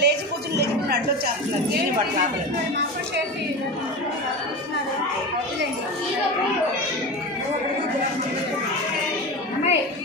లేచి కూర్చుని లేచి అడ్డు వచ్చేస్తున్నారు దీన్ని పట్ల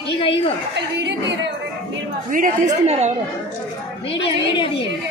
ఇగో ఇగో వీడియో తీస్తున్నారు ఎవరు వీడియో వీడియో తీయండి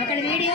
అక్కడ వీడియో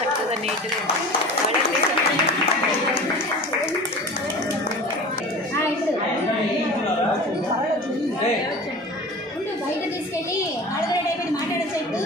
చక్కగా నీట్గా బయట తీసుకెళ్ళి ఆడబడి అయిపోయింది మాట్లాడేసేట్టు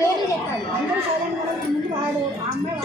వేరే చెప్పాలి అందరూ సైలెంట్ ముందు వాడు అమ్మాయి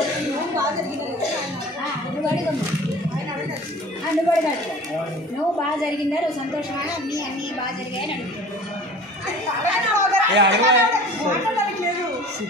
బాగా జరిగింది నువ్వు అడిగమ్మా నువ్వు అడిగాడు నువ్వు బాగా జరిగిందా నువ్వు సంతోషమా అన్నీ బాగా జరిగాయని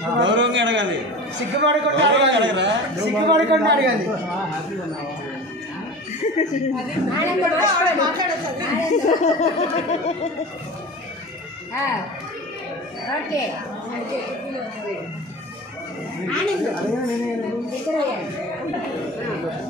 గౌరవంగా అడగాలి సిగ్గుపడకుండా అడగాలి ఓకే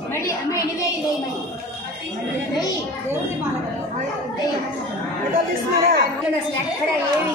మళ్ళీ అమ్మాయి ఎన్ని వేయి వెయ్యి అసలు ఎక్కడ ఏమి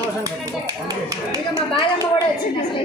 ఇక మా బాలమ్మ కూడా వచ్చింది అసలు